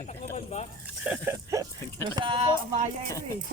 Tataklaban ba? Sa Amaya ito eh.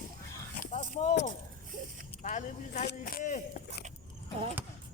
Taas mo! Tali mo sa haligi.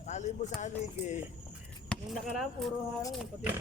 Tali mo sa haligi. Nung nakaraan, puro harang eh. Pati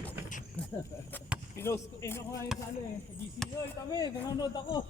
Pinost ko. Ako nga yun sa ano eh. Sa GC. Oy, kami. Nanonood ako.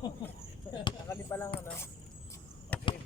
nakali pa lang ano. Okay.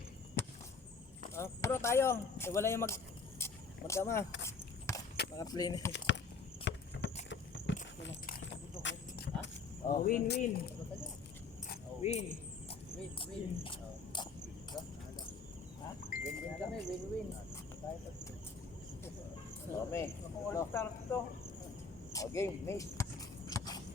Bro tayo. Wala yung magkama. Naka-play na. Oh, win. Win. Win. Win kami, win. Kami. All-star to. Okay, mate.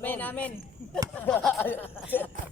Amen.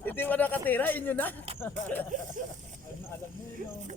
Hindi mo nakatira, inyo na. Alam mo yun.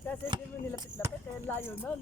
Kasi hindi mo nilapit-lapit eh. Layo nun.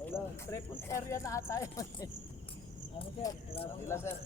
Wala. Tripod area na ata yun. Ano sir? Sila sir.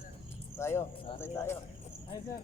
Tayo. Tayo. Ay, sir.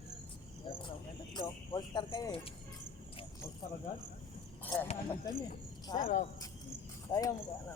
Tatlo. All-star kayo eh. Huwag paragat. Nalitan eh. Sir, tayo mo ka na.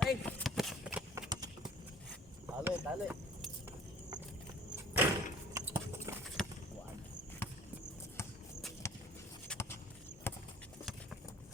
Ay! Tali.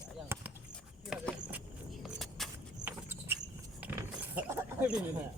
Sayang. Sabi niyo na.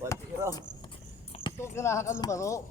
1-0. Ito kailangan ka lumaro.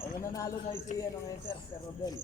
Ang nanalo na si ano ngayon sir, Sir Rodel.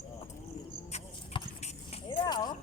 Ayun na oh.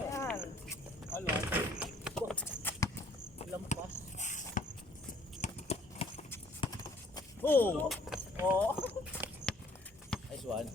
Ayan. Alo. Lampas. Oh! Oo. Nice one.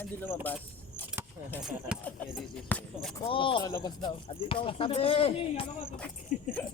Hindi lumabas. Okay, this is it. Oh! Labas daw. Andito ako sa tabi! Ano ka?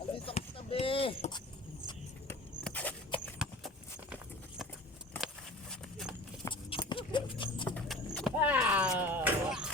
Andito ako sa tabi!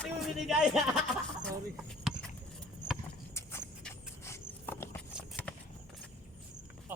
Hindi mo binigaya. Sorry.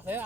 Saya.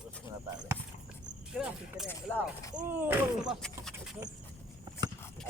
Tapos mo na tayo. Wala.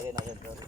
Again, sorry.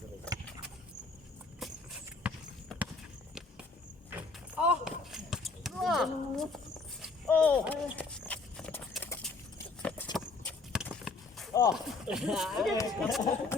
Oh! Oh! Oh!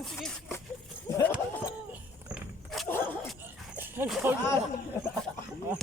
Sige.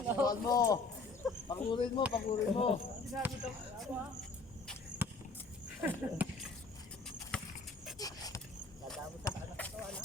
Tawag mo! Pakurin mo! Dadamo sa anak ko ano.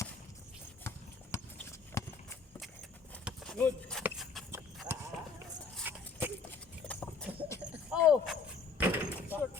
Good. Oh! Short.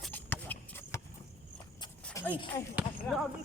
Ay! Grabe!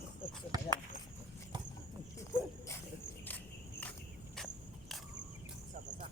Basa.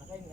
Nakain.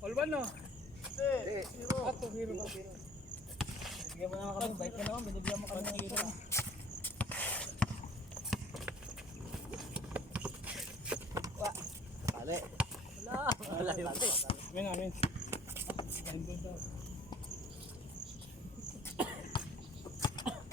All one no? Hindi. Ato, hero ba? Bigyan mo naman kami. Bait ka naman. Binibigyan mo kami ng hero. Tali. Wala yun. Amin. Andun daw.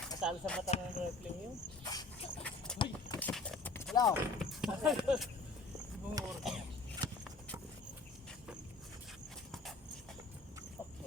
Natalo sa mata ng wrestling yun. Wala. Bumur.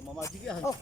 Mamamagig yan. Oh.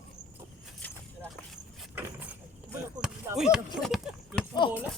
Uy! Yung bola.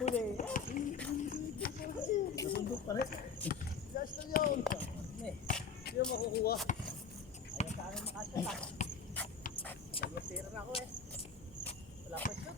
Huli. Nasundok pa rin. Gas na yun. Hindi mo makukuha. Ayaw sa akin makasya. Nagmatira na ako eh. Wala pa siya.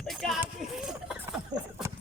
Ay, kaki!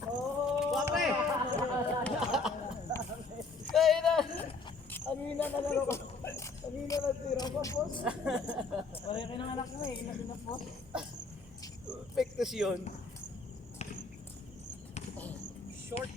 Oh! Bakre! Kaya na! Kanina nalaro ko. Kanina nagtira ko, boss. Pareho kayo ng anak mo eh. Ilan din ang boss? Pektos yun. Short.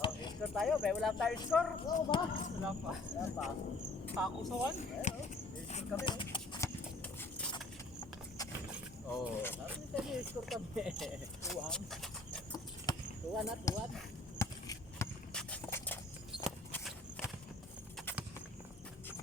Oh, extra tayo, may wala tayong score. Oo ba? Wala pa. Wala pa. Pako sa 1. Ayun o. May score kami o. Oo. Sabi tayo, may score kami. Tuwang. Tuwan na, tuwan.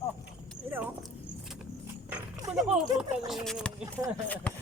Oh, ina o. Ano ko, putang ina.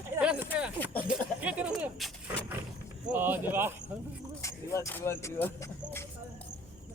Kaya, kaya. Kaya, kaya, kaya. Oo, di ba? Iwan.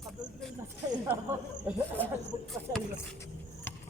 Nakabulbul na sa'yo. Nakabulbul pa sa'yo.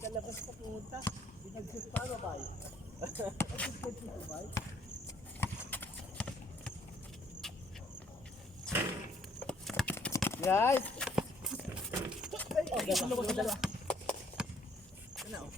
Sa labas pa pumunta. Pinag-shoot pa ano ba? Pinag-shoot ba? Guys! Oh, dalawa. Ano?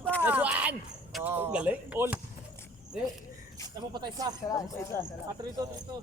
Nice one! Oh. Galing. All. Di. Tama pa tayo sa. Isa. Patro ito, ito.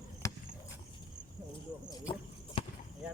Ayan.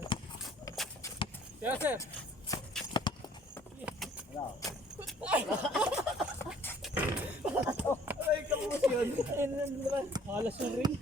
Kaya, sir. Ano? Ay, kapos yun. Ayun na naman. Halas yung ring.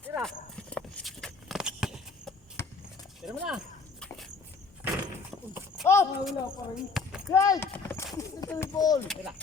Tira. Tira mo na. Oh! Wala pa rin. Guys! Ito yung ball! Tira.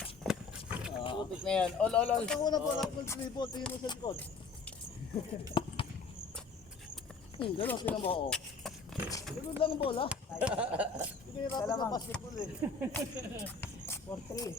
Putik na yan. All. Ito ko na ball. Apple 3 ball. Tingin mo sa likod. Gano'n, tinan mo. Oh. Gano'n lang ang ball, ha? Hindi yung rapid na basketball, eh. 4-3.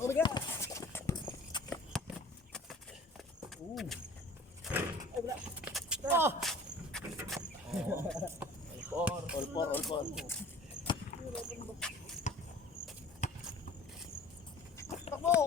Oh my God! Ay, wala. Oh! All four. Takbo! Oh!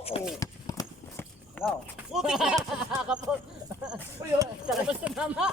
Wow. Putik na! Kapos. Uy, oh! Sa labas na mama.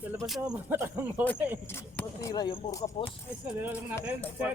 Sa labas na mama. Matakang bola eh. Matira yun, puro kapos. Ay, sa lalo lang natin. Sir.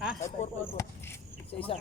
Ha? 5-4. Isa.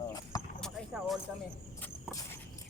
Oh. Kumakaisa, all kami.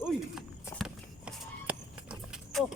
Uy! Oh!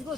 Likod!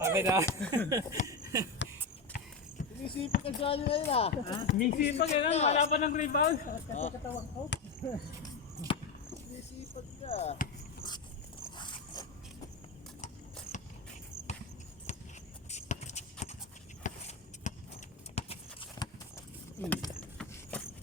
Sabi na. Sinisipag ka dyan ngayon, ah. Mixing pa ganun. Wala pa ng rebound. Katawag ko. Sinisipag ka.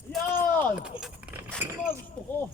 Yan! Ano mga gusto ko?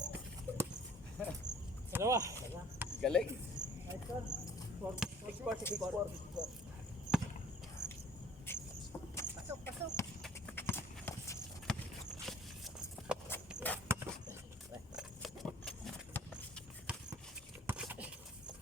Dalawa. Galing. Nice one. 6-4. Pasok.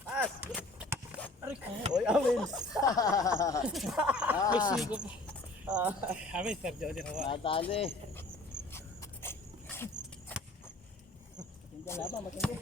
Pass! Aray ko. Oy, Awins! May sigo pa. Kami, Sir Jody ako. Nadali. Hindi na ba, matindi.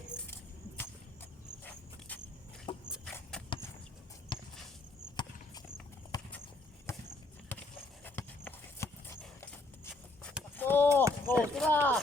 Oh, tira!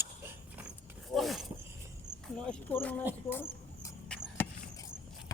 Na-score.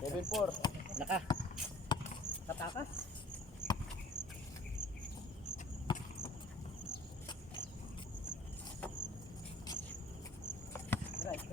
7-4. Naka. Katakas.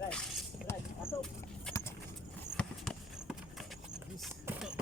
Right. Pasok.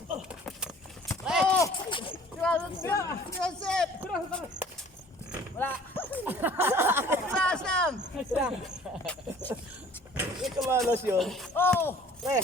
Oh! Tira, Sep! Wala. Tira, Sam! Tira. May kamalas yun. Oh! Eh!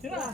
Tira.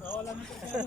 Nawala na sa yan.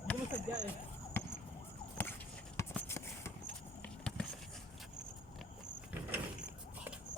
Hindi mo sadya eh.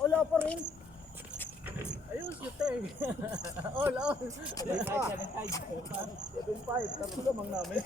Wala pa rin. Ayos, yung turn. All. 7-5. 7-5. Tatlo lamang namin.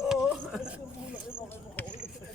Oo.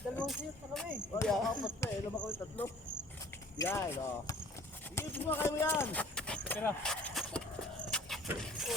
Dalawang shoot pa kami. Oh, yeah, apat pa eh. Lamang kami tatlo. Yan, oh. Sige, kaya mo yan. Tira.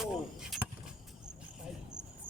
Oh.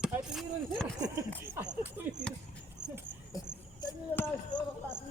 Ay, tumira na siya. Sabi na lang, score ang klase.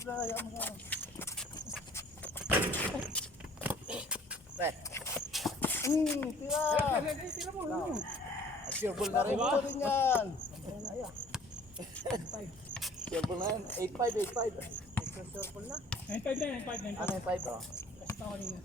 Wala, ayaw mo na. Pre. Tira. Tira mo. Sure ball na rin. Diba? Ito rin yan. Sure ball na yan. 8-5, 8-5. Sure ball na. 9-5 na, 9-5, 9-5. Ano yung 5 oh? Kasi tao kanina.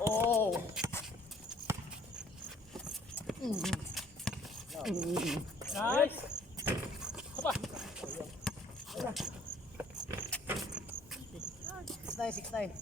Oh! Nice! Apa? 6-9, 6-9.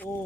Oh!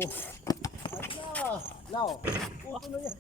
At na! Now! Puno yan.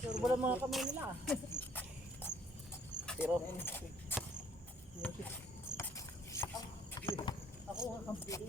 Sure wala mga kamay nila. Zero. Ako ang kampili.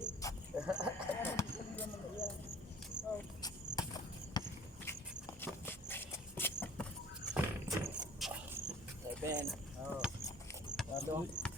Seven. Oh.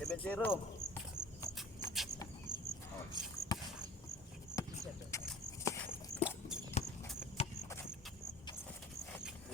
7-0.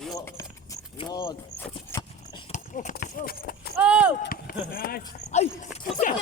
Yo. Yun. Oh! Nice! Ay! Sorry.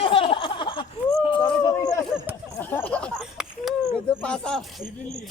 Ganda pasa. Bibili.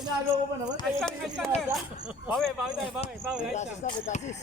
Inago ko pa naman. Ay, saan? Bawi tayo. Ay, Bitasis na, bitasis.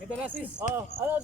ito na sis. Oh, ano,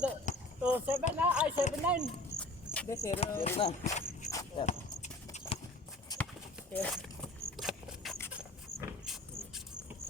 to 7 na, ay 7-9. Hindi, 0. Zero na. Yan.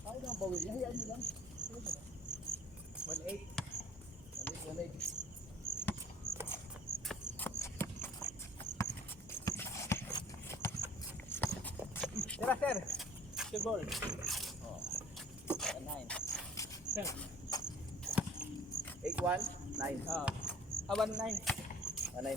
Ay, nang bawil. Hayaan nyo lang. 1-8. 1-8. Tira, sir. Good ball. Oh. 9. Sir. 8-1. 9. Ah, 1-9. 9.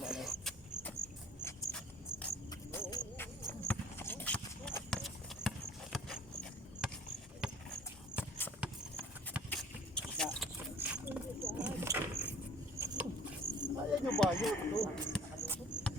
Kaya nyo ba yun?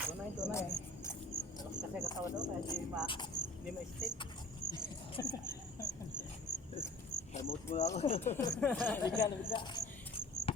Tunay. Kasi kasawa daw, kaya hindi ma-state. Remote mo ako. Bigla.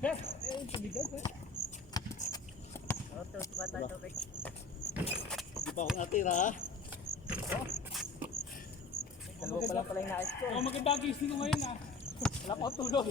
Sir, tubigan sir. Oh, tutukan tayo, tubig. Hindi pa ako natira ha? Dalawa pa lang pala yung nais ko. Oh, maganda ang gising ko ngayon ah. Wala pa akong tulog.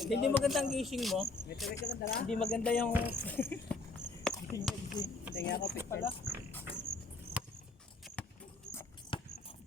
Hindi magandang gising mo. May tubig ka man dala? Hindi maganda yung... Hindi nga ako pala.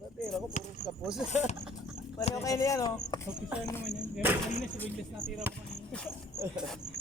Natira ko puro kapos. Pareho kayo na yan, oh. Official naman yan. Ganun na si Wingles na tira ko kanina.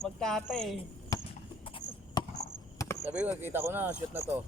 Magkata eh. Sabi ko, kita ko na, shoot na to.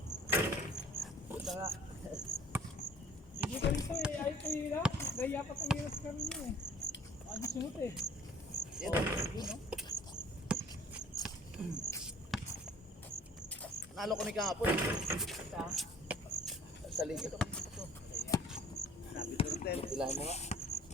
Puta nga. Hindi ko rito eh. Ay, ito yun ah. Gaya pa itong hirap kami niya eh. Adi sunod eh. Yan. Nalo kami kahapon. Sa liga. Sabi ko rin, ilahin mo nga.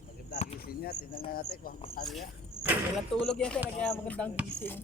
Maganda gising niya, tingnan nga natin kung ano niya. Walang tulog yan, sir. Kaya magandang gising.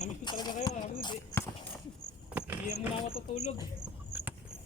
Namiss ko talaga kayo. Alam mo hindi. Hindi mo na matutulog.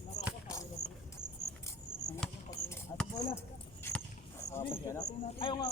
Laro ako, tawag ko. Ato bola. Ayaw nga.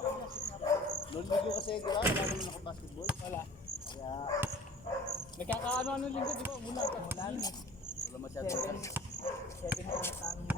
Noon video kasi, di ba? Wala naman ako basketball. Wala. Kaya, Nagkakaano-ano linggo, di ba? Mula ka. wala masyadong 7 gas. na ang tangi.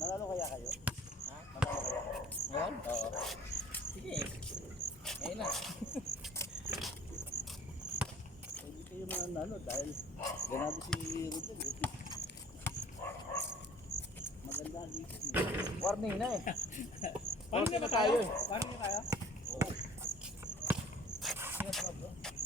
Manalo kaya kayo? Ha? Manalo kaya kayo? Ngayon? Oo. Sige. Ngayon na. Hindi kayo manalo dahil ganado si Rodel eh. Maganda ang gising. Warning na eh. Paano na tayo? Paano na tayo?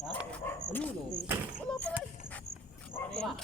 Ha? Ayun o. Wala pa rin. Ano yan?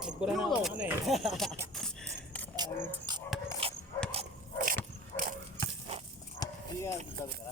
Nagpura na ako ano eh. Hindi nga, dito ka.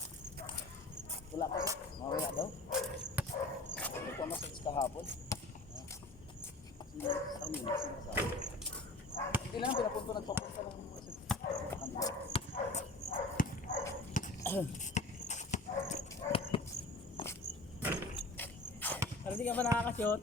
Wala pa siya. Mamaya daw. Nagpamassage kahapon. Sino sabi? Hindi lang, pinapunto nagpapunta lang. Pero di ka ba nakakashot?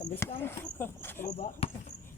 Sambis lang. Ano ba?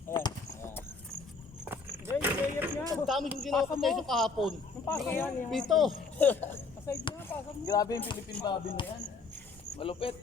Ayan. Hindi, yung layer niya. Ang dami yung ginawa ko tayo kahapon. Ang pasa mo. Pito. Aside niya, pasa mo. Grabe yung Philippine Bobby na yan. Malupit.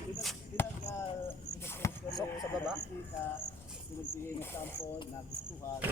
Pinag sa baba. Pinagbigay ng sample, nagustuhan.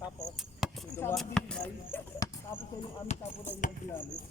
Tapos, Tapos yung aming sample na yung ginamit.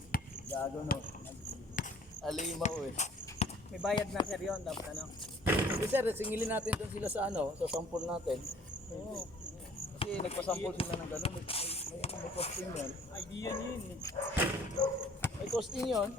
Gago no. Alimaw eh. may bayad na sir yun. Dapat ano? Kasi sir, singilin natin doon sila sa ano, sa sample natin. Oo. Kasi nagpa-sample sila ng gano'n. May costing yun. Idea niya yun eh. May costing yun.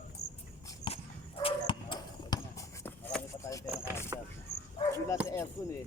Marami pa tayong pera kahit. Wala sa aircon eh.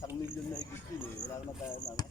1 million na higit yun eh. Wala naman tayo ano.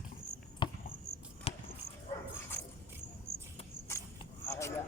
Kaya,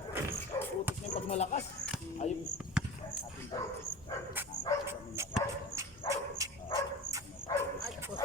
utos niya pag malakas. Ayun. Atin tayo. Ay, tapos.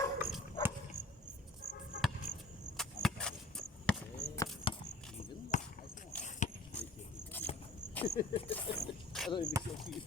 Ano ibig sabihin?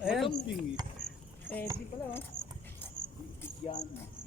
Ayan. Matambing eh. Eh, di pala oh. Bigyan.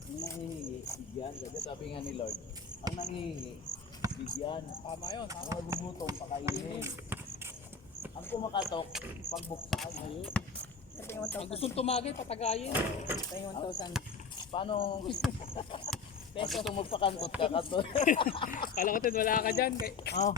Ang nangihingi, bigyan. Sabi nga ni Lord, ang nangihingi, bigyan. Tama yun. Ang nagugutom, pakainin. Ang kumakatok, pagbuksan. Ayun. Ito yung Ang 1,000. gustong tumagay, patagayin. Ito yung 1,000. Paano gusto? Pag gusto mo pakantot ka, kantot. Kala ko Ted, wala ka dyan. Oh,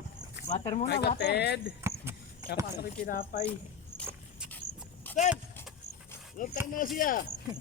water muna, Ay ka water. Ted. Kapasok yung tinapay. Ted! Long time na siya.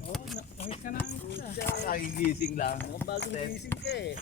Oo, nakit ka namin isa. Kagigising lang. Mukhang bagong gising ka eh.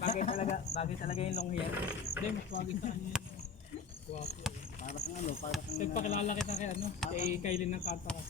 Bagay talaga yung long hair. Hindi, mas bagay sa kanya yun. Guwapo. Para kang ano, para kang... Ted, pakilala kita kay ano, kay Kailin ng kanta ka.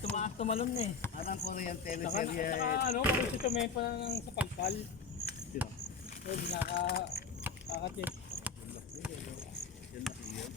Tumaas, tumalon na eh. Parang Korean Saka, teleserye. saka ano, parang si Tumay pa ng sa palpal. Sino? Ted, nakaka-check. Yan laki yun.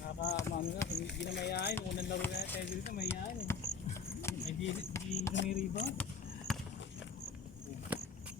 Nakaka-mano na, hindi na mayayain. Unang laro na tayo dito, mayayain eh. Hindi lumiriba.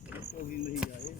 Pero poging mahihayin.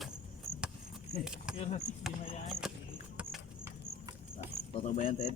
Pero hindi mayayain. Totoo ba yan, Ted?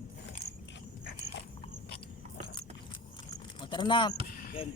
O tara na. Ken.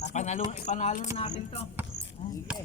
Ipanalo na natin to. Sige.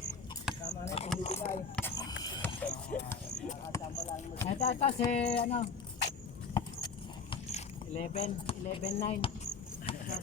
Tama na itong bibigay. Ito si ano. 11-9.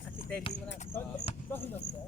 Si Teddy mo na.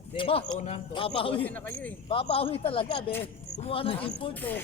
Hindi, una. Babawi. na kayo eh. Babawi talaga, be. Kumuha ng import eh.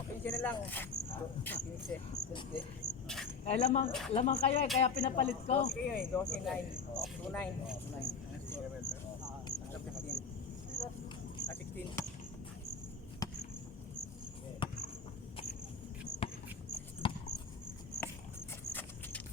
Okay, siya na lang. Ay, lamang kayo eh, kaya pinapalit ko. Okay eh, 12-9. 2-9. 16.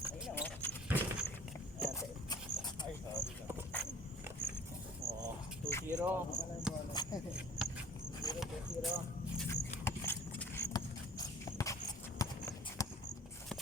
Ayun na oh. Oh, 2-0. 0-2-0.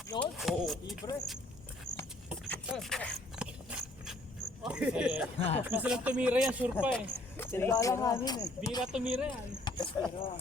Yun? Oo. Libre. Gusto lang tumira yan, sure pa eh. Sinagalanganin eh. Bira tumira yan. Pero,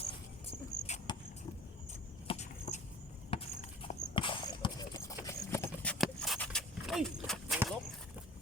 Ay!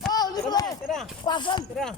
Oh, libre! tira. Pasal! Tira.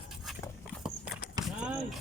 Nice.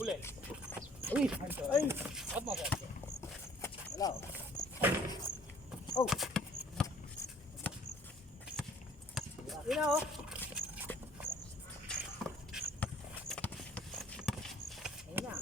Uli. Uy! Ay! At mo, sir. Wala. Oh! Yun na oh. Ayun na.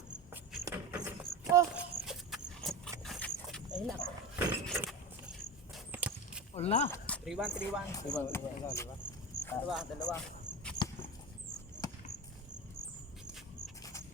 Oh! Ayun na. Wala. 3-1. Dalawa.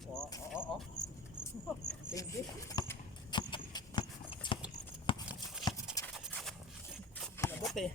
Oo. Thank you. ate.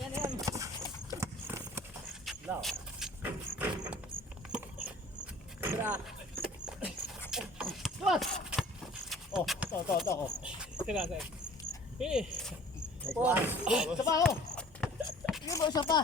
Ayan, ayan. Now. Tira. What? Oh, ito. Tira, sir. Eh, Isa pa ako. Sige mo, isa pa.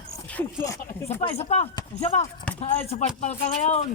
Isa pa. Ay, supalpal ka ngayon.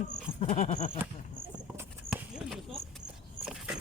yun, gusto.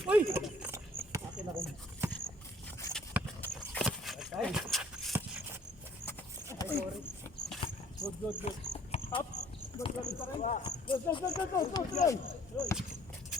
Uy! Akin ako. Ay, sorry. Good. Up. Good pa rin. Go.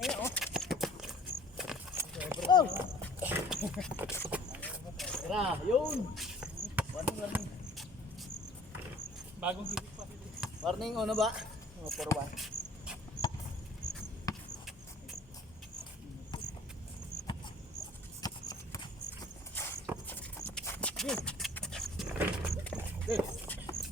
ayun oh. Oh! Tara, yun. Warning. Bagong higit pa sila. Warning, ano ba? Oh, puro one.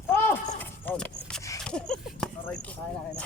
Oh! Oh! Aray ko. Kaya na.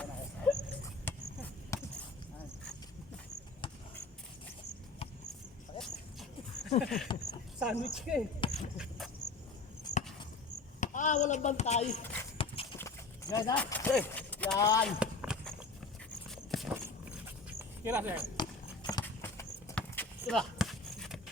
Sandwich ka eh. Walang bantay. Guys ha? Yan. Tira, sir. Tira.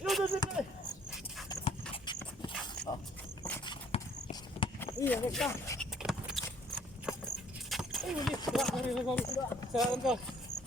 Yun. Oh. Iya, rekta. Ay, ulit. Sorry. Saraan ko.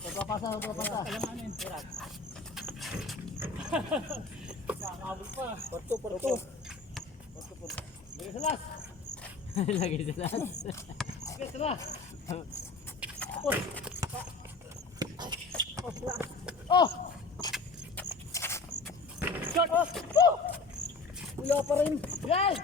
Pagpapasa. Alamanin. Tira. Kakabot pa. Porto. Bigay sa last. Lagi sa lahat. Bigay sa last. Oh! Shot. Wala pa rin. Yes!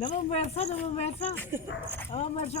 Namumwersa.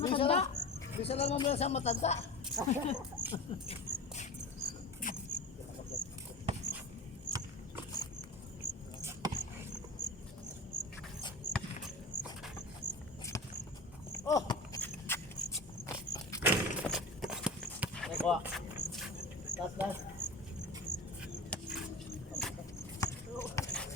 Matanda. Bisa lang mamaya sa matanda. Oh! Eko. Last.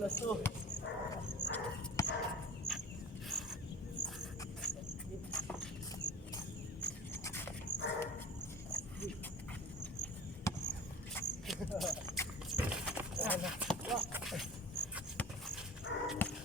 Last two.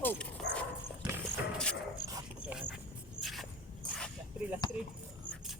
Oh! Last three.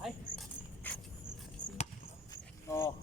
Ay. Oh!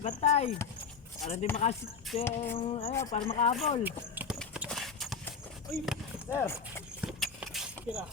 Batay. Para di makasit para makahabol. Uy! Sir! Tira.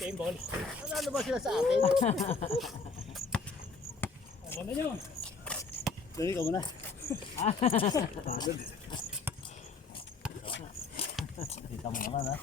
Game ball. Ano ba sila sa atin? Ano na yun? Dali ka muna. Kita mo naman ha.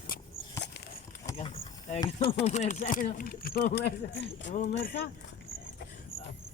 Namumwersa.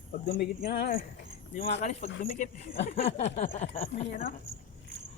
Pag dumikit nga, hindi makakalis pag dumikit. May ano?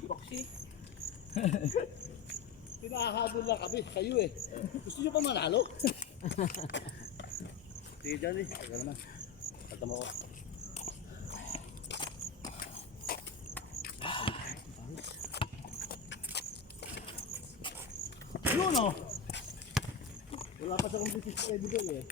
Boxy. Pinakahabol lang kami, kayo eh. Gusto nyo pa manalo? Sige dyan eh. Tagal naman. Pagkama ko. Yun o! Wala pa sa competition ko ibigay eh.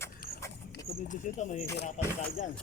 Sa competition ito, mahihirapan tayo dyan.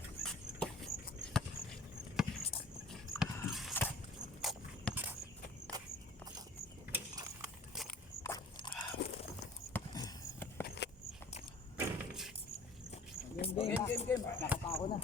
Game. Nakapako na.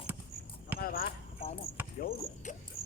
Nakara? Paano? Yo,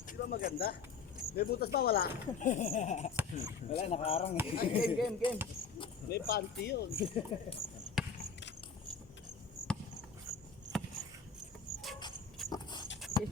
di ba maganda? May butas ba? Wala. Wala, nakaarang eh. Ay, game. May panty yun.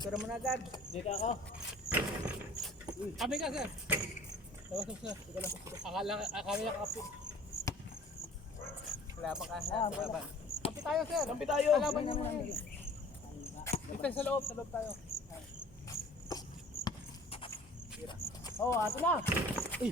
Pero mo na agad. Dito ako. Kami ka, sir. Tawasok, sir. Akala niya kapi. Wala pa ka. Kapi tayo, sir. Kampi tayo. Kalaban niya muna eh. Dito sa loob tayo. Oh, ato na. Uy,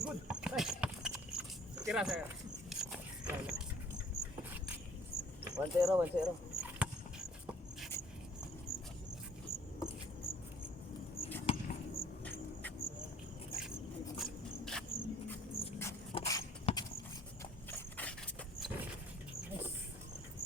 good. Ay, Tira, sir. 1-0, 1-0.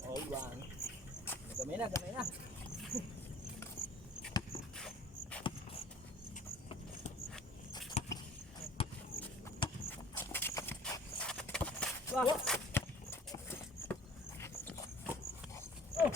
Oh, one. Gamay na, gamay na. Wah. Oh.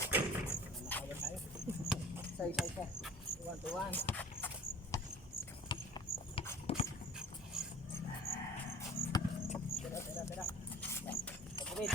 Say. 1-1. Tira. Pagkabit.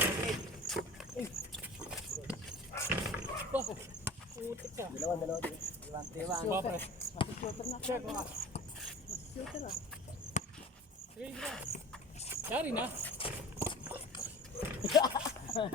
Putik ka. Dalawa. Diba, pre? Shooter na. Check mo. Shooter na. Sige, bro. Yari na.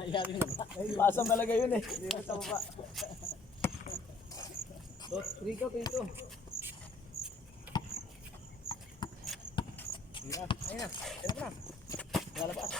Yari na ba? Pasang talaga yun eh. Hindi mo sa baba. 3 ko, 3 ko. Ayun na. Ayun na. Lalabas.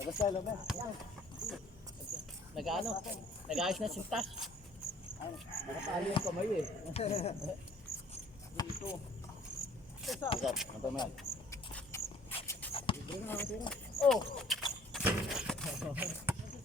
Labas. Ayan. Nag-ano? Nag-ayos na sintas. Nakatali yung kamay eh. Dito. Isap, ano mo yan? Oh!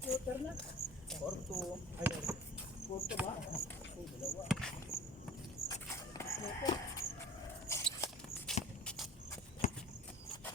Shooter na. 4-2. Ay, 4-2 ba? Oh, dalawa.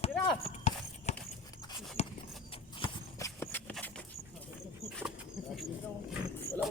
Tira!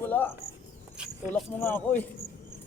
Wala. Tulak mo nga ako eh.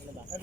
Labas.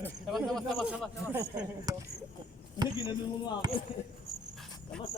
Hindi, ginano mo nga ako. Labas.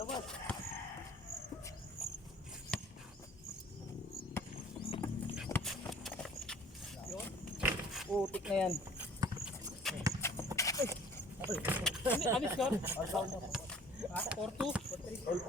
Putik na yan. Alis ka. 4-2. All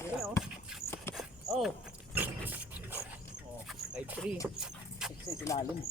3. Oh. 5-3. Kasi silalim.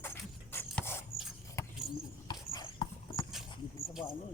Hindi ko sa ba ano.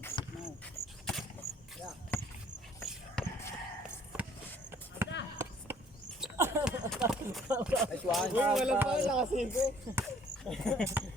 Wala pa kasi.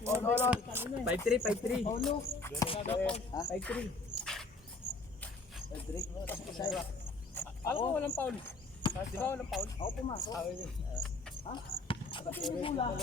On. 5-3. Oh no. 5-3. Alam ko walang foul. Di ba walang foul? Ako pumasok. Ha? Ba't hindi mula?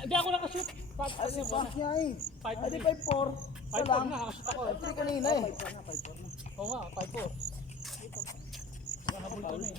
Hindi ako nakashoot. Kasi back niya eh. 5-3. Adi 5-4. 5-4 na, nakashoot ako. 5-3 kanina eh. Oo nga, 5-4. Nahabol ko na eh.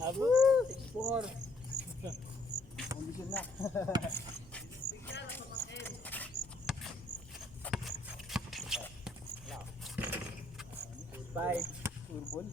Labo. 6-4. Condition na. Five. Turbol.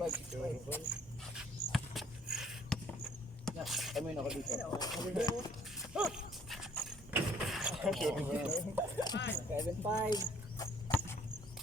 Five. Kami na ako dito. 7-5.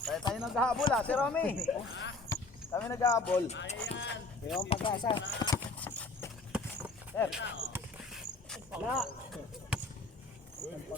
Kaya tayo naghahabol si Romy. Kami naghahabol. Kaya ang pag-asa. Sir. Wala. Gusto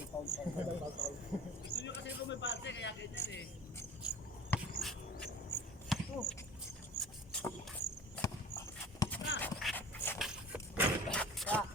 nyo kasi lumipate, kaya ganyan eh.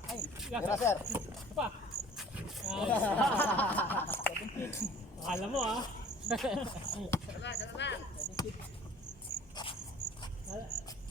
Ay, tira sir. Pa. Akala mo ah.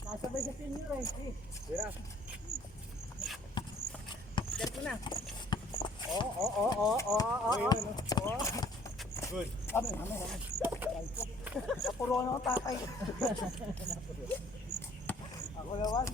Nasabay sa senior eh. Tira. Tira ko na. Good. Amen. Napuro na ako tatay. Ako naman.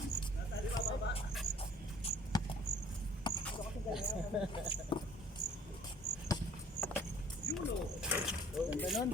Ganda nun.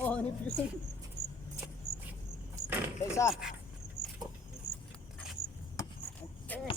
Oh, hanip yun. Isa. Nine.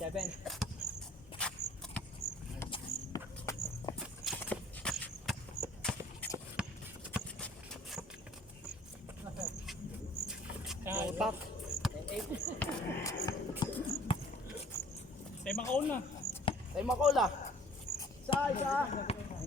7. Utak. Eh, makaon na. Tayo makola. Isa.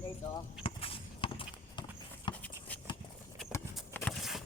Ito.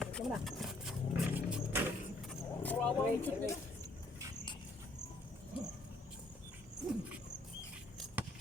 Ito na. Wait.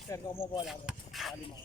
Pero kung mo bola ako. Sali mo.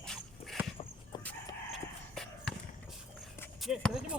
Yes, diretso mo.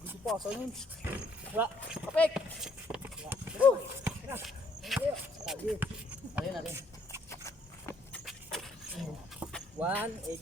Gusto pa, saan yun? Wala. Kapek! Woo! Sabi. Alin. 1, 8.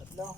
Tatlo.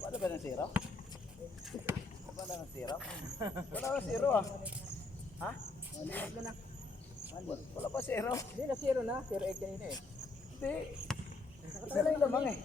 Wala ba ng zero? Wala ng zero? Wala ng zero ah. Ha? Wala na. Wala pa zero. Hindi na 0 na. 0-8 kanina eh. Hindi. Isa lang yung lamang eh.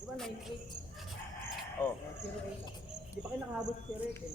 Di ba 9-8? Oh. 0-8. Di pa kayo nakahabot sa 0-8 eh.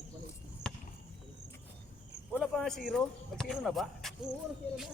1-8. Wala pa nga zero. Mag-zero na ba? Oo, 0 na.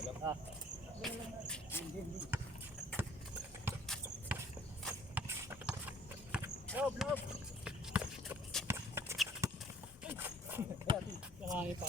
Wala pa. Hindi. Lob. Nakangit pa.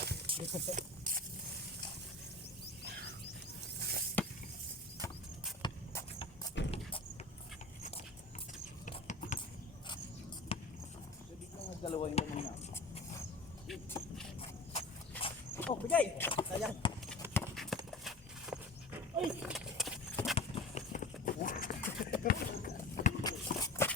Dalawa yung lamang na. Oh, bigay! Sayang. Ay!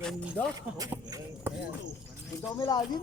Ganda! Ito kami lagin.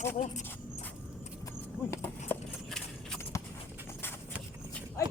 Okay. Uy! Ay!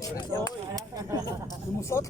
Lumusot!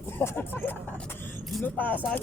Binutasan!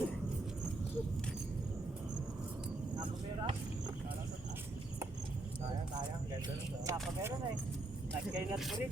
Sayang. Ganda na. Nakamera na eh. Nagkailat ko rin.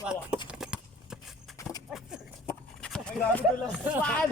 Wala. Ay, gabi ko lang. Saan?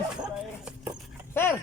Sir!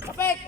Kapek!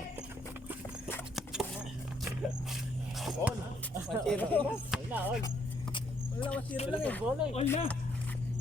On. Masiro ka ba? Wala, masiro lang eh. All na.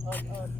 On.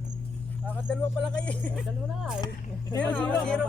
Kakadalwa pala kayo eh. Dalawa na nga eh. Meron, Masiro.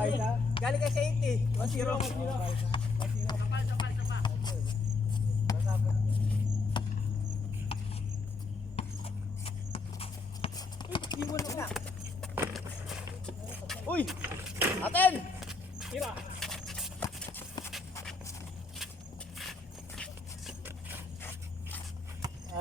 Galing ka sa 80. Masiro. Iwan na. Uy! Aten! Tira.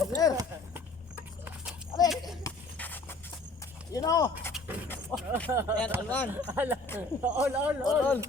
Sir! Alek! You know! Yan, all one. All.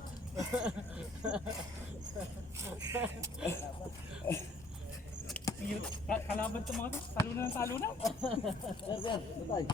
Kalaban to mga to. Talo na ng talo na. Sir, butay.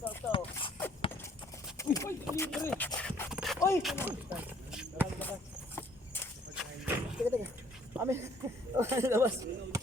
Ito. Uy, libre. Uy! Teka. Amin. Labas.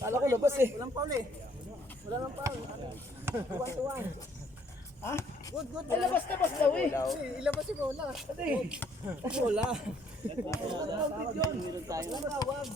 Kala ko labas eh. Walang foul eh. Wala nang foul. Tuwan. Ha? Good. Ay, labas daw eh. Ilabas si Bola. Ate. Bola. Meron tayo. Wala tawag.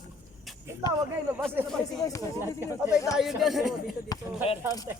Ang tawag ngayon, labas. Sige. Patay tayo dyan. Dito.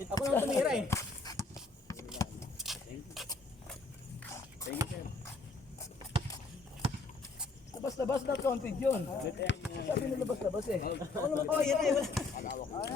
Ako naman tumira eh. Labas na counted yun. Sabi na labas eh. Ako naman ko, yan eh.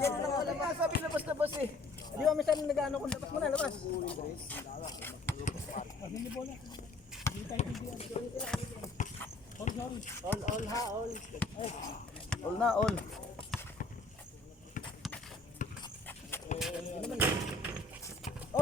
Yan na Wala nga, sabi labas eh. Di ba minsan nag-ano kung labas mo na, labas. Hindi bola. Hindi tayo bigyan. Sorry. All ha, all. All na, all.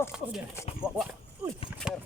Oh, yan. Wak. Uy. Sir.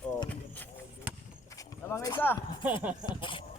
Oh. Tama nga isa.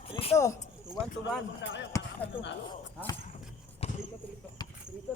Dito. Tuwan. Ito. Ha?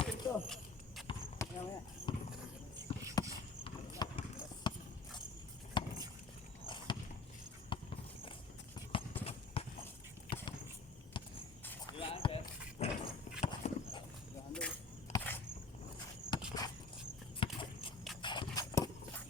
Dito. Maya.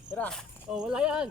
Tira. Oh, wala yan.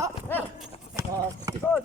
Sir. Likod.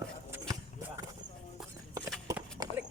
Balik.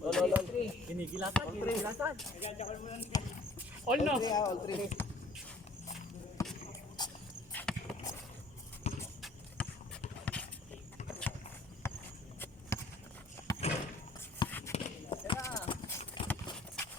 Lolo. Kinigilatan. Kinigilatan. All no. All three.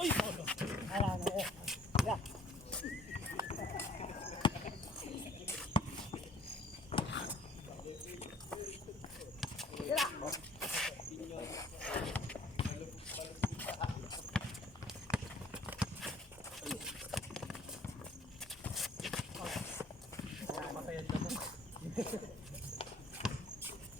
Uy, oh, Ya.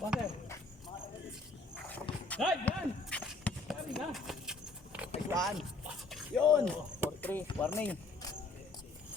bakit? Ay, yan. Yan na. Next one. Yun. 4-3. Warning.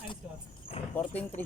Ayos ko. 14-3.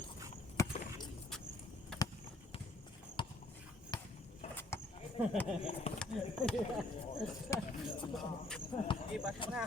Sige, pasok na.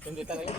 Hindi talaga.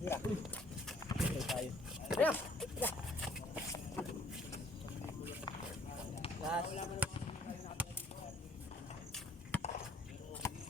Kaya. Kaya.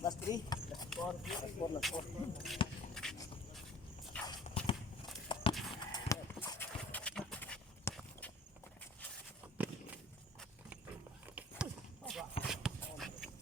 Last 3. Last 4.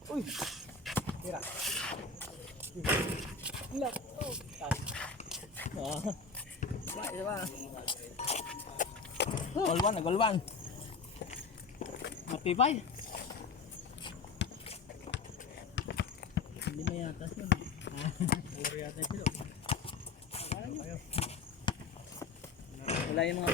Uy. Tira. Wala. Oh. Diba? Golwan. Matibay. Hindi na yata yun. Wala yata sila. Wala yung mga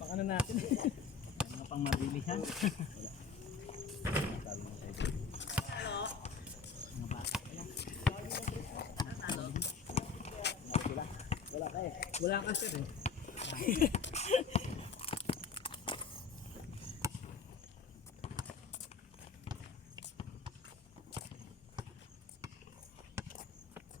Pang ano natin. mga pang mabilisan. Wala ka sir eh.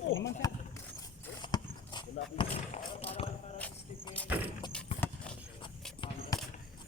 Oh, naman sir.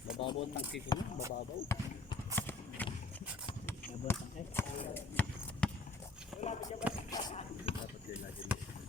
Bababaw ang tangke ko na. Bababaw.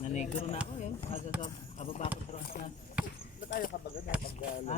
Naniguro na ako yun. Kasi sa kababa ko truas na. Ba tayo kapag ano? Pag Ha?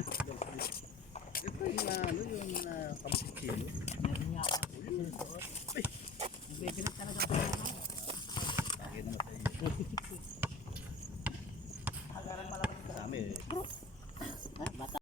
ito yung ano yung kapsitsilo.